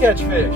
catch fish.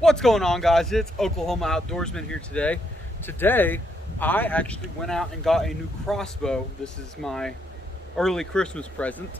What's going on, guys? It's Oklahoma Outdoorsman here today. Today, I actually went out and got a new crossbow. This is my early Christmas present.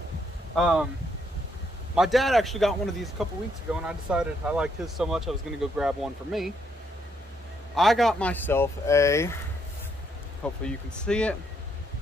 My dad actually got one of these a couple weeks ago, and I decided I liked his so much I was going to go grab one for me. I got myself a, hopefully you can see it,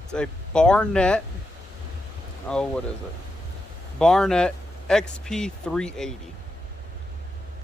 it's a Barnett, what is it? Barnett XP 380.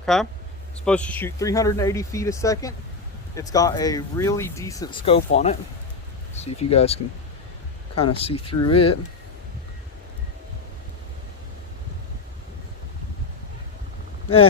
Okay? It's supposed to shoot 380 feet a second. It's got a really decent scope on it. See if you guys can kind of see through it.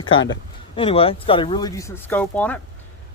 Kind of. Anyway, it's got a really decent scope on it.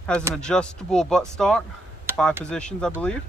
Has an adjustable buttstock. 5 positions, I believe.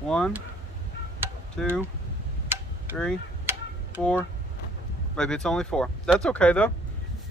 1, 2, 3, 4. Maybe it's only 4. That's okay though.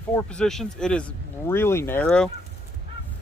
4 positions. It is really narrow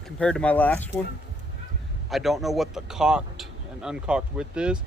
compared to my last one. I don't know what the cocked and uncocked width is.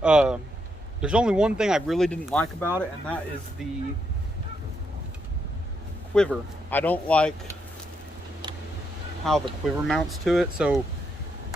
There's only one thing I really didn't like about it, and that is the quiver. I don't like how the quiver mounts to it. So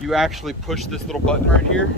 you actually push this little button right here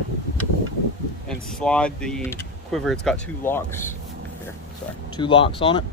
and slide the quiver. It's got 2 locks here. Sorry, 2 locks on it,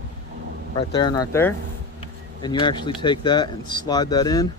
right there and right there. And you actually take that and slide that in,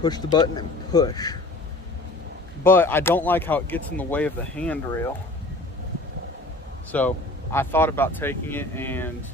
push the button and push. But I don't like how it gets in the way of the handrail. So I thought about taking it and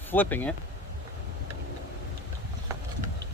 flipping it.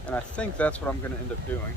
And I think that's what I'm going to end up doing.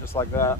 Just like that.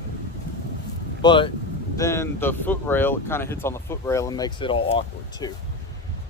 But then the foot rail, it kind of hits on the foot rail and makes it all awkward too.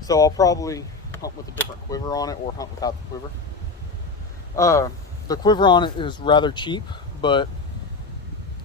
So I'll probably hunt with a different quiver on it or hunt without the quiver. The quiver on it is rather cheap, but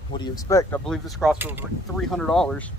what do you expect? I believe this crossbow was like $300.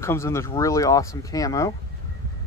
Comes in this really awesome camo.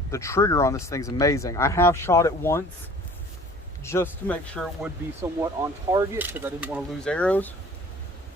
The trigger on this thing's amazing. I have shot it once just to make sure it would be somewhat on target because I didn't want to lose arrows.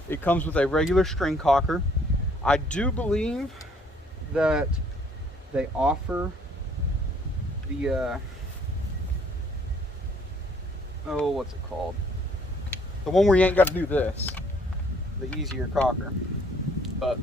It comes with a regular string cocker. I do believe that they offer the what's it called? The one where you ain't got to do this. The easier cocker. But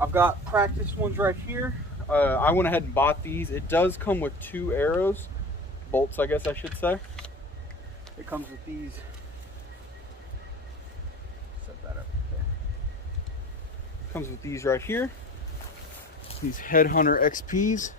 I've got practice ones right here. I went ahead and bought these. It does come with 2 arrows. Bolts, I guess I should say. It comes with these. Set that up there. Comes with these right here. These Headhunter XPs.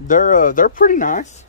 They're pretty nice,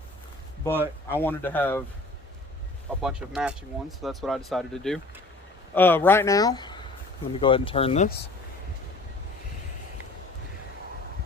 but I wanted to have a bunch of matching ones, so that's what I decided to do. Right now, let me go ahead and turn this.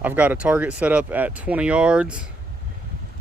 I've got a target set up at 20 yards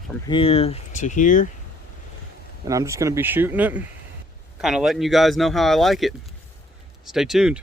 from here to here, and I'm just going to be shooting it, kind of letting you guys know how I like it. Stay tuned.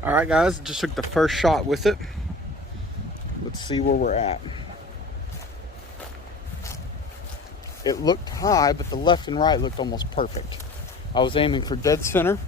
All right, guys, just took the first shot with it. Let's see where we're at. It looked high, but the left and right looked almost perfect. I was aiming for dead center.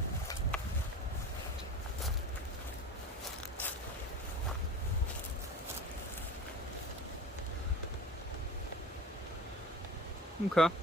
Okay.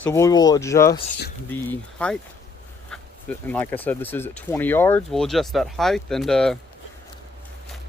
So we will adjust the height. And like I said, this is at 20 yards. We'll adjust that height and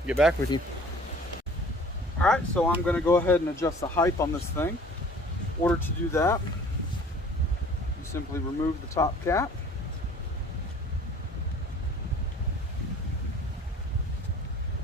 get back with you. All right, so I'm gonna go ahead and adjust the height on this thing. In order to do that, you simply remove the top cap.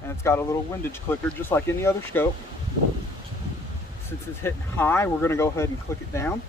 And it's got a little windage clicker just like any other scope. Since it's hitting high, we're gonna go ahead and click it down.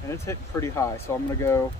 And it's hitting pretty high, so I'm gonna go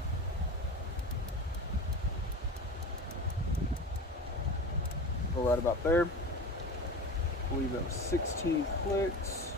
right about there. I believe that was 16 clicks,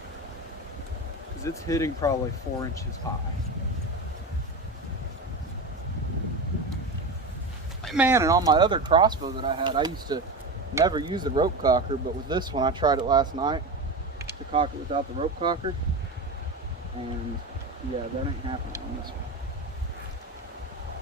because it's hitting probably 4 inches high. Man, and on my other crossbow that I had, I used to never use the rope cocker, but with this one, I tried it last night to cock it without the rope cocker, and yeah, that ain't happening on this one.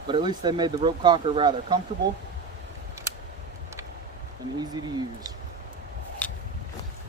But at least they made the rope cocker rather comfortable and easy to use.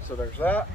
So there's that.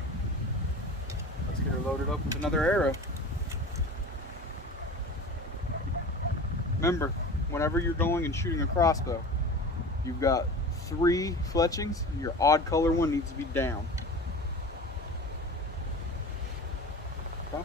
Let's get her loaded up with another arrow. Remember, whenever you're going and shooting a crossbow, you've got 3 fletchings. Your odd color one needs to be down. Okay.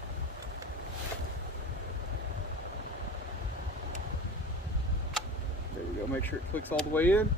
There we go. Make sure it clicks all the way in.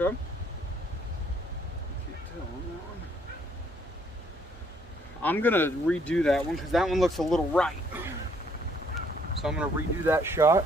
Okay. I'm gonna redo that one because that one looks a little right. So I'm gonna redo that shot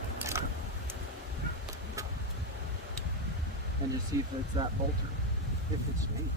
and just see if it's that bolter. If it's me.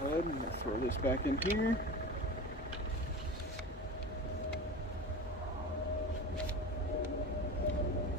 Go ahead and throw this back in here.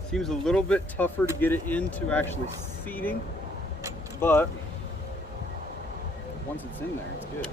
Seems a little bit tougher to get it into actually seating, but once it's in there, it's good.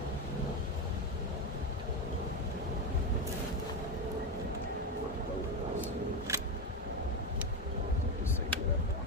Just safety that down.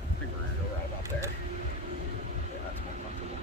I think we're gonna go right about there. Yeah, that's more comfortable.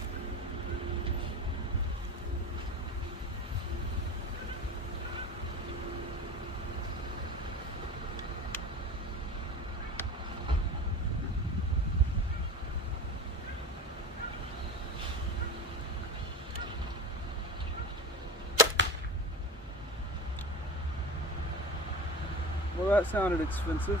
Well, that sounded expensive.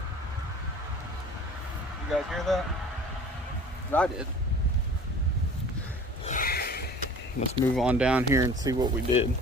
You guys hear that? I did. Let's move on down here and see what we did.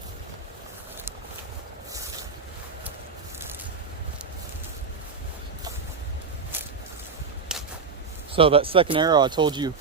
So that second arrow I told you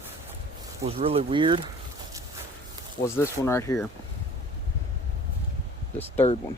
was really weird was this one right here. This third one.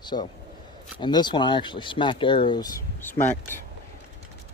So, and this one I actually smacked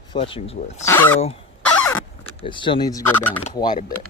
fletchings with. So, it still needs to go down quite a bit.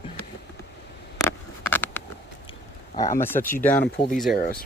Alright, I'm going to set you down and pull these arrows.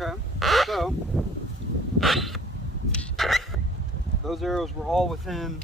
Okay, so those arrows were all within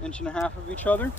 1.5 inches of each other,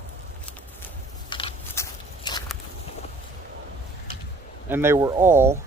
and they were all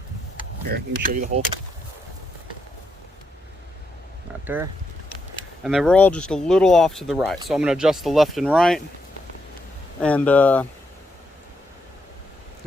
here. Let me show you the hole. right there. And they were all just a little off to the right. So I'm going to adjust the left and right. And that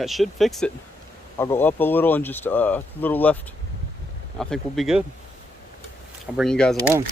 should fix it. I'll go up a little and just a little left. I think we'll be good. I'll bring you guys along.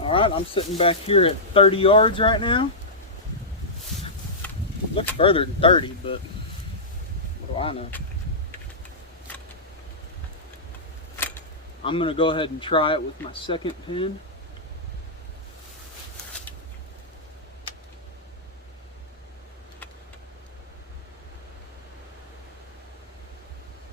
All right, I'm sitting back here at 30 yards right now. It looks further than 30, but what do I know? I'm gonna go ahead and try it with my second pin.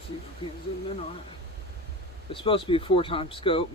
See if we can zoom in on it. It's supposed to be a 4x scope.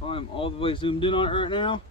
So I'm all the way zoomed in on it right now.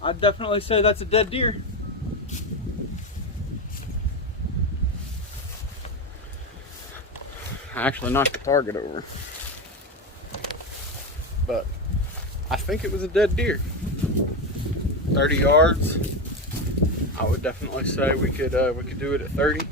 I'd definitely say that's a dead deer. I actually knocked the target over. But I think it was a dead deer. 30 yards. I would definitely say we could do it at 30.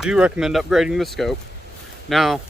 Do recommend upgrading the scope. Now,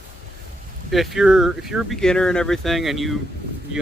if you're a beginner and everything and you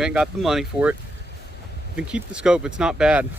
ain't got the money for it, then keep the scope. It's not bad.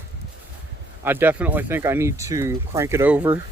I definitely think I need to crank it over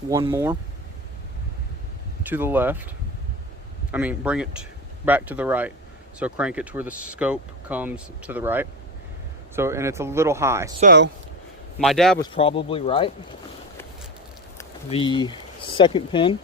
one more to the left. I mean, bring it back to the right. So crank it to where the scope comes to the right. So, and it's a little high. So my dad was probably right. The second pin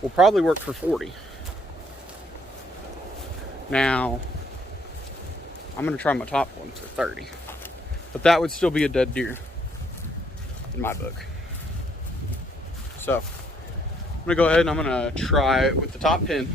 will probably work for 40. Now, I'm going to try my top one for 30. But that would still be a dead deer in my book. So, I'm going to go ahead and I'm going to try it with the top pin.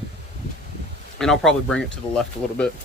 And I'll probably bring it to the left a little bit.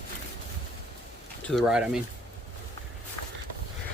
To the right, I mean.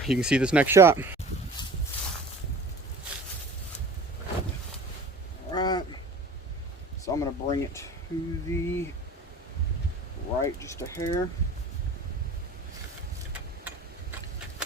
You can see this next shot. Alright. So I'm going to bring it to the right just a hair.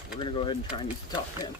We're going to go ahead and try and use the top pin.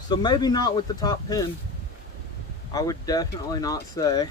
So maybe not with the top pin. I would definitely not say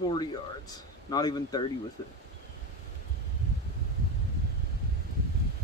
40 yards, not even 30 with it.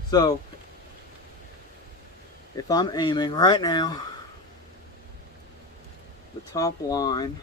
So if I'm aiming right now, the top line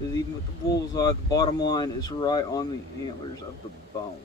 is even with the bullseye, the bottom line is right on the antlers of the bone.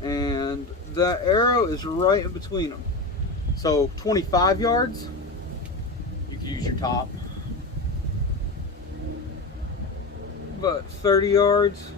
And that arrow is right in between them. So 25 yards, you can use your top. But 30 yards,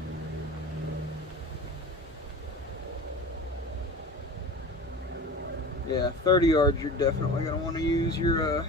yeah, 30 yards, you're definitely going to want to use your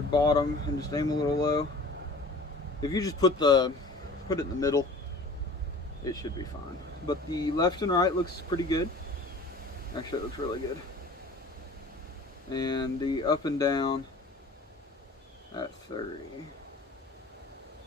bottom and just aim a little low. If you just put it in the middle, it should be fine. But the left and right looks pretty good. Actually, it looks really good. And the up and down at 30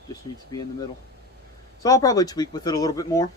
just needs to be in the middle. So I'll probably tweak with it a little bit more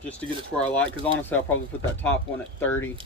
just to get it to where I like, because honestly I'll probably put that top one at 30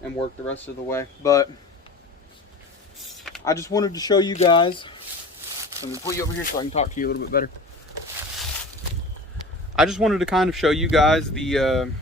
and work the rest of the way. But I just wanted to show you guys. I'm going to put you over here so I can talk to you a little bit better. I just wanted to kind of show you guys the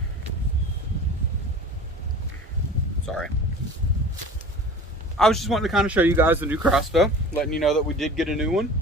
I was just wanting to kind of show you guys the new crossbow, letting you know that we did get a new one.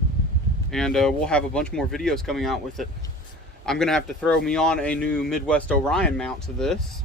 and we'll have a bunch more videos coming out with it. I'm gonna have to throw me on a new Midwest Orion mount to this,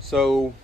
so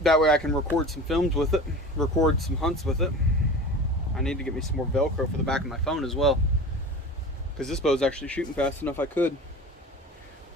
that way I can record some films with it, record some hunts with it. I need to get me some more Velcro for the back of my phone as well, because this bow's actually shooting fast enough I could.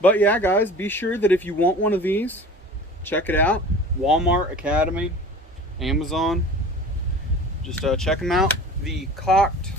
But yeah, guys, be sure that if you want one of these, check it out. Walmart, Academy, Amazon. Just check them out. The cocked,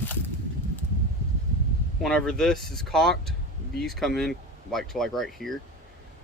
whenever this is cocked, these come in like to like right here.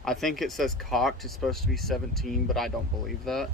I think it says cocked, it's supposed to be 17, but I don't believe that.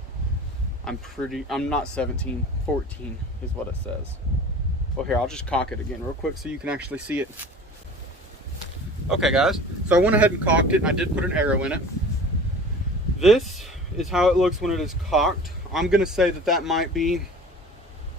I'm not 17, 14 is what it says. Well, here, I'll just cock it again real quick so you can actually see it. Okay, guys, so I went ahead and cocked it, and I did put an arrow in it. This is how it looks when it is cocked. I'm gonna say that that might be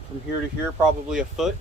from here to here, probably a foot.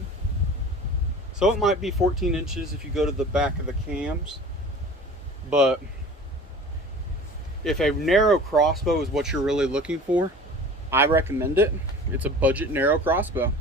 So it might be 14 inches if you go to the back of the cams. But if a narrow crossbow is what you're really looking for, I recommend it. It's a budget narrow crossbow.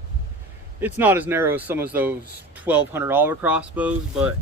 It's not as narrow as some of those $1,200 crossbows, but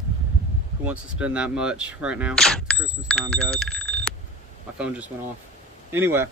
who wants to spend that much right now? It's Christmas time, guys. My phone just went off. Anyway,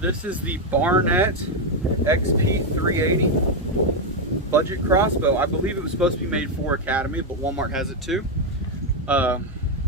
this is the Barnett XP380 budget crossbow. I believe it was supposed to be made for Academy, but Walmart has it too.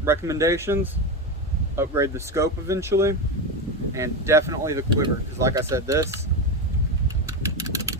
Recommendations: upgrade the scope eventually, and definitely the quiver, because like I said, this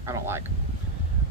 I don't like.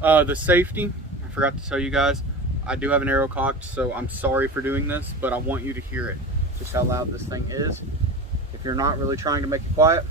The safety, I forgot to tell you guys, I do have an arrow cocked, so I'm sorry for doing this, but I want you to hear it, just how loud this thing is. If you're not really trying to make it quiet,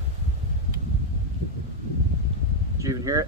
did you even hear it?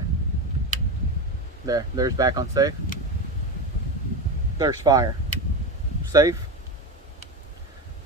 There's back on safe. There's fire. Safe,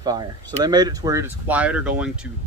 fire. So they made it to where it is quieter going to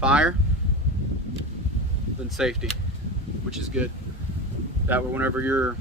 fire than safety, which is good. That way whenever you're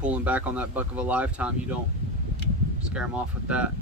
pulling back on that buck of a lifetime, you don't scare them off with that.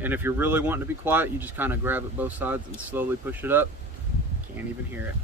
And if you're really wanting to be quiet, you just kind of grab it both sides and slowly push it up. Can't even hear it.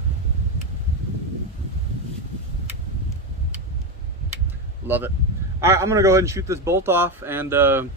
Love it. All right, I'm gonna go ahead and shoot this bolt off, and we'll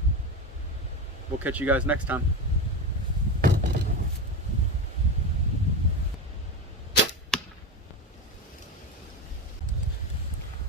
catch you guys next time.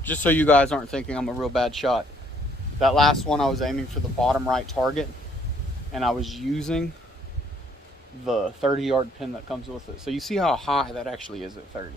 Just so you guys aren't thinking I'm a real bad shot, that last one I was aiming for the bottom right target, and I was using the 30-yard pin that comes with it. So you see how high that actually is at 30.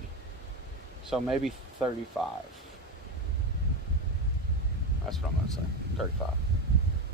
So maybe 35. That's what I'm gonna say, 35.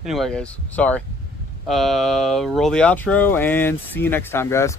Anyway, guys, sorry. Roll the outro and see you next time, guys.